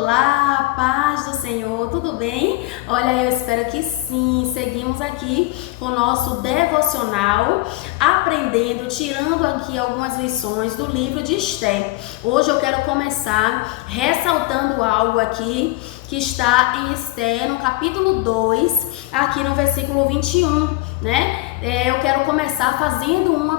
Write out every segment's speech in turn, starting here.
Olá, paz do Senhor, tudo bem? Olha, eu espero que sim. Seguimos aqui com o nosso devocional, aprendendo, tirando aqui algumas lições do livro de Esther. Hoje eu quero começar ressaltando algo aqui que está em Esther, no capítulo 2, aqui no versículo 21, né? Eu quero começar fazendo uma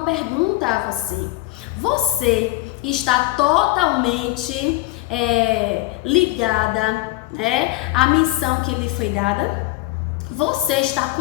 pergunta a você. Você está totalmente ligada, né, à missão que lhe foi dada? Você está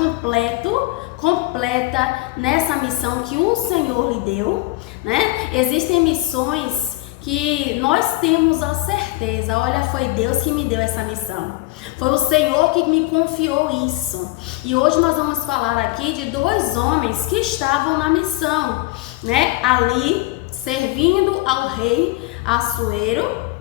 completa nessa missão que o Senhor lhe deu, né? Existem missões que nós temos a certeza, olha, foi Deus que me deu essa missão, foi o Senhor que me confiou isso. E hoje nós vamos falar aqui de dois homens que estavam na missão, né, ali servindo ao rei Assuero,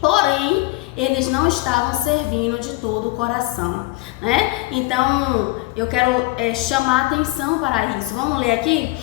porém eles não estavam servindo de todo o coração, né? Então eu quero chamar a atenção para isso. Vamos ler aqui?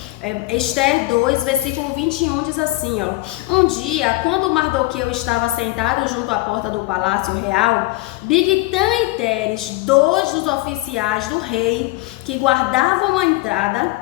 Esther 2, versículo 21 diz assim, ó: Um dia, quando Mardoqueu estava sentado junto à porta do palácio real, Bigtã e Teres, dois dos oficiais do rei que guardavam a entrada,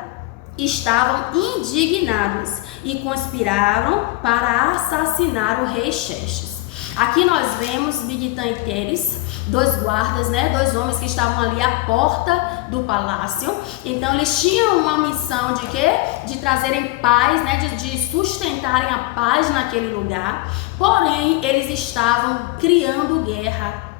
estavam indignados e conspiraram para assassinar o rei Xerxes. Aqui nós vemos Bigtã e Teres, dois guardas, né, dois homens que estavam ali à porta do palácio. Então eles tinham uma missão de quê? De trazerem paz, né, de sustentarem a paz naquele lugar. Porém, eles estavam criando guerra,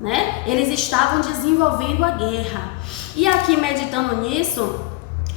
né? Eles estavam desenvolvendo a guerra. E aqui, meditando nisso,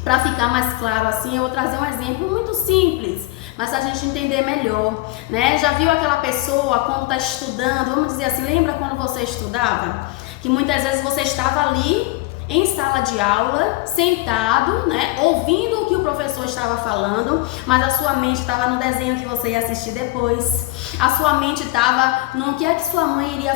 para ficar mais claro assim, eu vou trazer um exemplo muito simples, mas para a gente entender melhor, né? Já viu aquela pessoa quando está estudando, vamos dizer assim, lembra quando você estudava? Que muitas vezes você estava ali em sala de aula, sentado, né, ouvindo o que o professor estava falando, mas a sua mente estava no desenho que você ia assistir depois. A sua mente estava no que é que sua mãe iria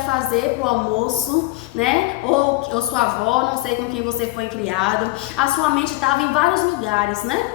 fazer para o almoço, né? Ou sua avó, não sei com quem você foi criado. A sua mente estava em vários lugares, né?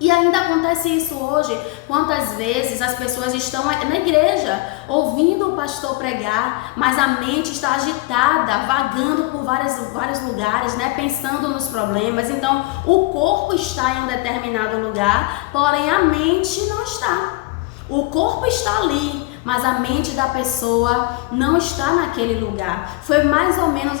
E ainda acontece isso hoje. Quantas vezes as pessoas estão na igreja ouvindo o pastor pregar, mas a mente está agitada, vagando por vários lugares, né? Pensando nos problemas. Então o corpo está em um determinado lugar, porém a mente não está. O corpo está ali, mas a mente da pessoa não está naquele lugar. Foi mais ou menos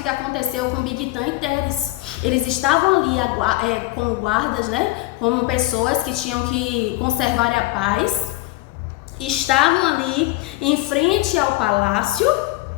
o que aconteceu com Bigtã e Teres. Eles estavam ali como guardas, né? Como pessoas que tinham que conservar a paz. Estavam ali em frente ao palácio,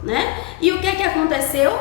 né? E o que aconteceu?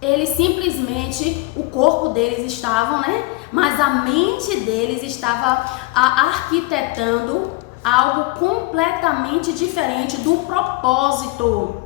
Eles simplesmente, o corpo deles estava, né? Mas a mente deles estava arquitetando algo completamente diferente do propósito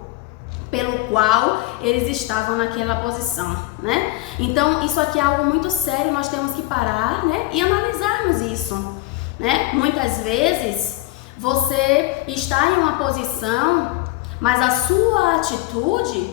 pelo qual eles estavam naquela posição, né? Então isso aqui é algo muito sério, nós temos que parar, né, e analisarmos isso, né? Muitas vezes você está em uma posição, mas a sua atitude,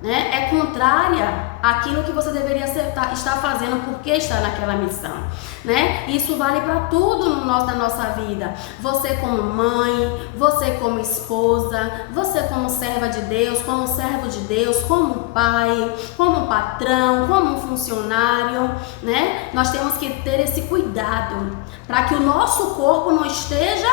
né, é contrária àquilo que você deveria estar fazendo, porque está naquela missão, né? Isso vale para tudo na nossa vida. Você como mãe, você como esposa, você como serva de Deus, como servo de Deus, como pai, como patrão, como funcionário, né? Nós temos que ter esse cuidado para que o nosso corpo não esteja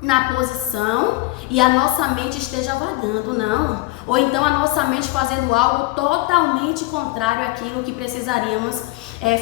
na posição e a nossa mente esteja vagando, não. Ou então a nossa mente fazendo algo totalmente contrário àquilo que precisaríamos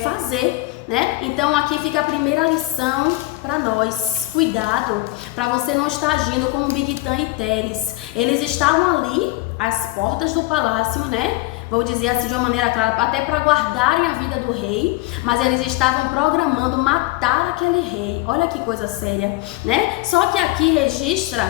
fazer, né? Então aqui fica a primeira lição para nós. Cuidado para você não estar agindo como Bigtã e Teres. Eles estavam ali às portas do palácio, né? Vou dizer assim de uma maneira clara, até para guardarem a vida do rei, mas eles estavam programando matar aquele rei. Olha que coisa séria, né? Só que aqui registra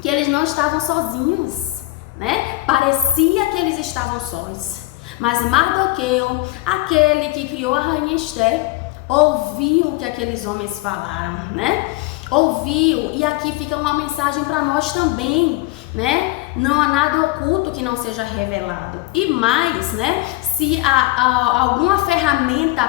que eles não estavam sozinhos, né? Parecia que eles estavam sós, mas Mardoqueu, aquele que criou a rainha Esther, ouviu o que aqueles homens falaram, né? Ouviu, e aqui fica uma mensagem para nós também, né? Não há nada oculto que não seja revelado. E mais, né? Se há alguma ferramenta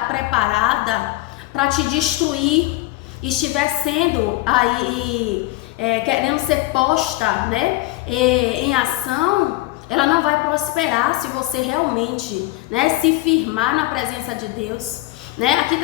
preparada para te destruir estiver sendo aí querendo ser posta, né, em ação, ela não vai prosperar se você realmente, né, se firmar na presença de Deus. Né? Aqui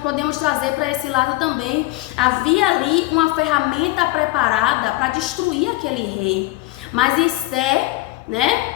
podemos trazer para esse lado também. Havia ali uma ferramenta preparada para destruir aquele rei. Mas Esther, né,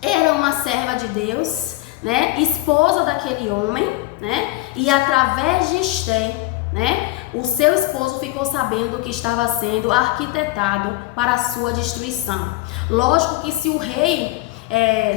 era uma serva de Deus, né, esposa daquele homem, né, e através de Esther, né, o seu esposo ficou sabendo que estava sendo arquitetado para a sua destruição. Lógico que se o rei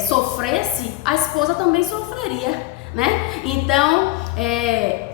sofresse, a esposa também sofreria, né? Então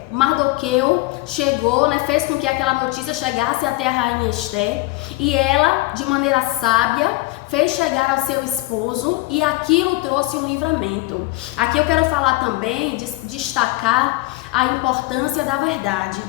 Mardoqueu chegou, né, fez com que aquela notícia chegasse até a rainha Esther, e ela, de maneira sábia, fez chegar ao seu esposo, e aquilo trouxe um livramento. Aqui eu quero falar também, destacar a importância da verdade,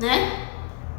né?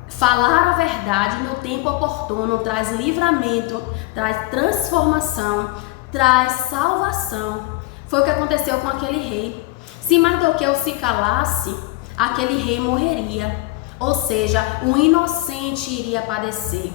Falar a verdade no tempo oportuno traz livramento, traz transformação, traz salvação. Foi o que aconteceu com aquele rei. Se Mardoqueu se calasse, aquele rei morreria, ou seja, o inocente iria padecer.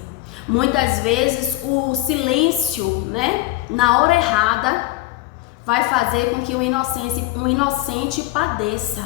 Muitas vezes o silêncio, né, na hora errada, vai fazer com que o inocente padeça,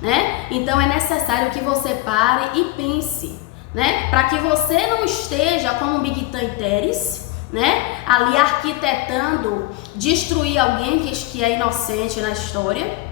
né? Então é necessário que você pare e pense, né, para que você não esteja como Bigtan Teres, né, ali arquitetando destruir alguém que é inocente na história,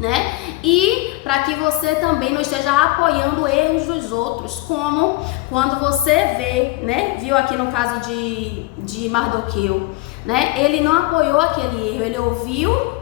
né? E para que você também não esteja apoiando erros dos outros, como quando você vê, né? Viu aqui no caso de Mardoqueu, né? Ele não apoiou aquele erro, ele ouviu,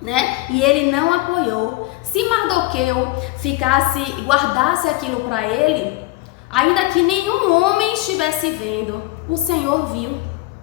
né? E ele não apoiou. Se Mardoqueu guardasse aquilo para ele, ainda que nenhum homem estivesse vendo, o Senhor viu,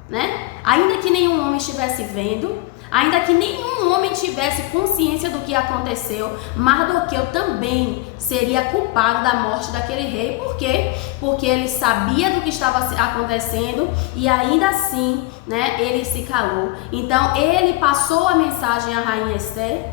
né? Ainda que nenhum homem estivesse vendo, ainda que nenhum homem tivesse consciência do que aconteceu, Mardoqueu também seria culpado da morte daquele rei. Por quê? Porque ele sabia do que estava acontecendo e ainda assim, né, ele se calou. Então ele passou a mensagem à rainha Esther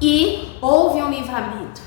e houve um livramento,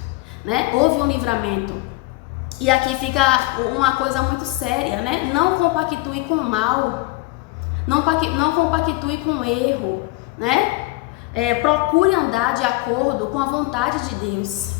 né? Houve um livramento. E aqui fica uma coisa muito séria, né? Não compactue com o mal, não compactue com o erro, né? Procure andar de acordo com a vontade de Deus.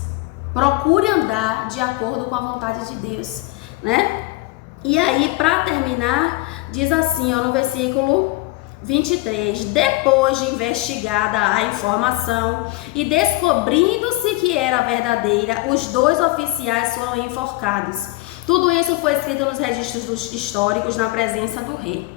Procure andar de acordo com a vontade de Deus, né? E aí, para terminar, diz assim, ó, no versículo 23: depois de investigada a informação e descobrindo-se que era verdadeira, os 2 oficiais foram enforcados. Tudo isso foi escrito nos registros históricos na presença do rei.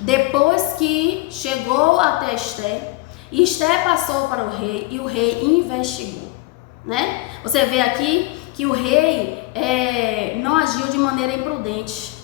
Depois que chegou até Esther passou para o rei e o rei investigou, né? Você vê aqui que o rei não agiu de maneira imprudente.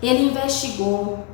Ele investigou.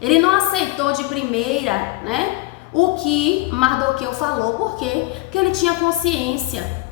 Ele não aceitou de primeira, né, o que Mardoqueu falou. Por quê? Porque ele tinha consciência,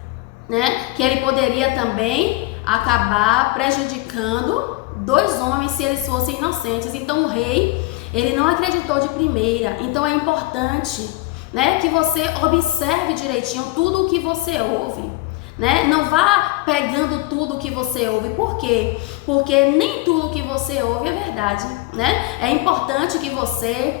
né, que ele poderia também acabar prejudicando 2 homens se eles fossem inocentes. Então o rei, ele não acreditou de primeira. Então é importante, né, que você observe direitinho tudo o que você ouve, né? Não vá pegando tudo o que você ouve. Por quê? Porque nem tudo que você ouve é verdade, né? É importante que você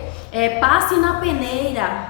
passe na peneira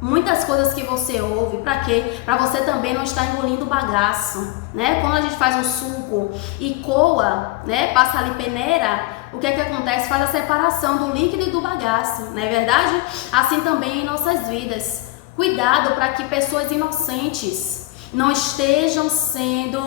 muitas coisas que você ouve. Para quê? Para você também não estar engolindo bagaço, né? Quando a gente faz um suco e coa, né, passa ali peneira, o que é que acontece? Faz a separação do líquido e do bagaço, não é verdade? Assim também em nossas vidas. Cuidado para que pessoas inocentes não estejam saindo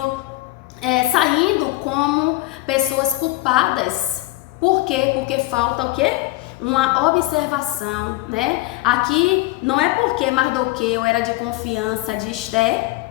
como pessoas culpadas. Por quê? Porque falta o quê? Uma observação, né? Aqui não é porque Mardoqueu era de confiança de Esther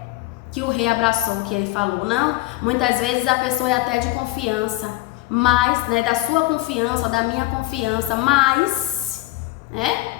que o rei abraçou o que ele falou, não. Muitas vezes a pessoa é até de confiança, mas, né, da sua confiança, da minha confiança, mas, né,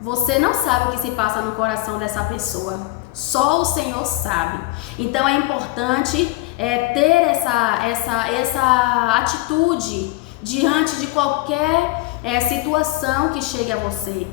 você não sabe o que se passa no coração dessa pessoa. Só o Senhor sabe. Então é importante ter essa atitude diante de qualquer situação que chegue a você.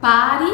Pare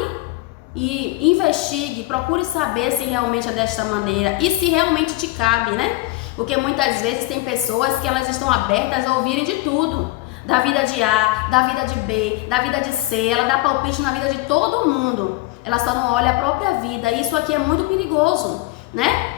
e investigue, procure saber se realmente é desta maneira e se realmente te cabe, né? Porque muitas vezes tem pessoas que elas estão abertas a ouvirem de tudo. Da vida de A, da vida de B, da vida de C, ela dá palpite na vida de todo mundo. Ela só não olha a própria vida. E isso aqui é muito perigoso, né?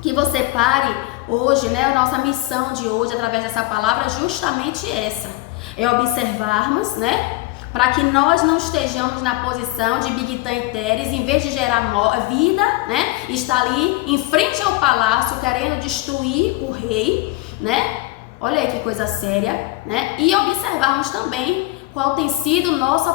Que você pare hoje, né? A nossa missão de hoje, através dessa palavra, é justamente essa. É observarmos, né? Para que nós não estejamos na posição de Bigtan e Teres, em vez de gerar vida, né? Está ali em frente ao palácio, querendo destruir o rei, né? Olha aí que coisa séria, né? E observarmos também qual tem sido nossa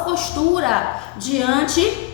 postura diante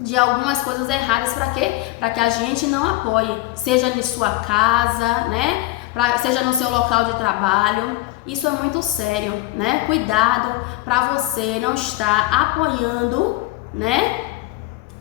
de algumas coisas erradas. Para quê? Para que a gente não apoie, seja em sua casa, né? Seja no seu local de trabalho. Isso é muito sério, né? Cuidado para você não estar apoiando, né?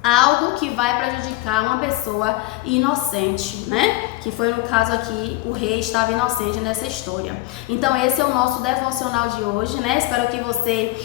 Algo que vai prejudicar uma pessoa inocente, né? Que foi no caso aqui, o rei estava inocente nessa história. Então esse é o nosso devocional de hoje, né? Espero que você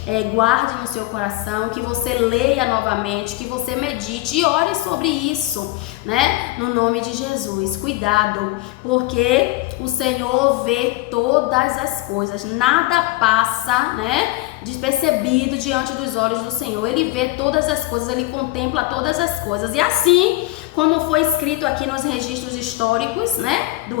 guarde no seu coração, que você leia novamente, que você medite e ore sobre isso, né? No nome de Jesus. Cuidado, porque o Senhor vê todas as coisas, nada passa, né? Despercebido diante dos olhos do Senhor. Ele vê todas as coisas, ele contempla todas as coisas. E assim como foi escrito aqui nos registros históricos, né, do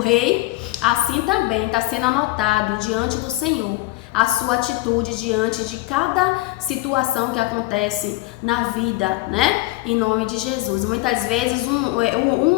rei, assim também está sendo anotado diante do Senhor a sua atitude diante de cada situação que acontece na vida, né? Em nome de Jesus. Muitas vezes um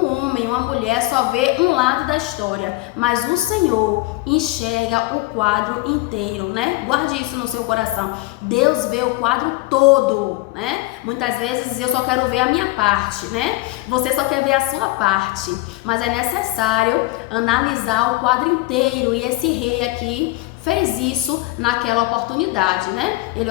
homem, uma mulher só vê um lado da história, mas o Senhor enxerga o quadro inteiro, né? Guarde isso no seu coração. Deus vê o quadro todo, né? Muitas vezes eu só quero ver a minha parte, né? Você só quer ver a sua parte, mas é necessário analisar o quadro inteiro, e esse rei aqui fez isso naquela oportunidade, né? Ele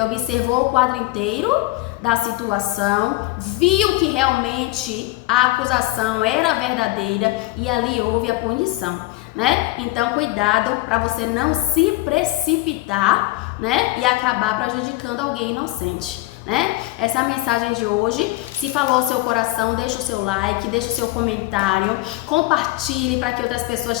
observou o quadro inteiro da situação, viu que realmente a acusação era verdadeira e ali houve a punição, né? Então cuidado para você não se precipitar, né? E acabar prejudicando alguém inocente, né? Essa é a mensagem de hoje. Se falou ao seu coração, deixa o seu like, deixa o seu comentário, compartilhe para que outras pessoas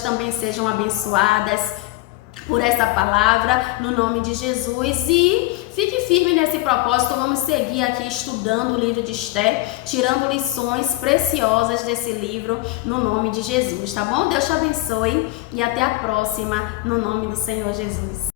também sejam abençoadas por essa palavra, no nome de Jesus. E fique firme nesse propósito. Vamos seguir aqui estudando o livro de Esther, tirando lições preciosas desse livro, no nome de Jesus, tá bom? Deus te abençoe e até a próxima, no nome do Senhor Jesus.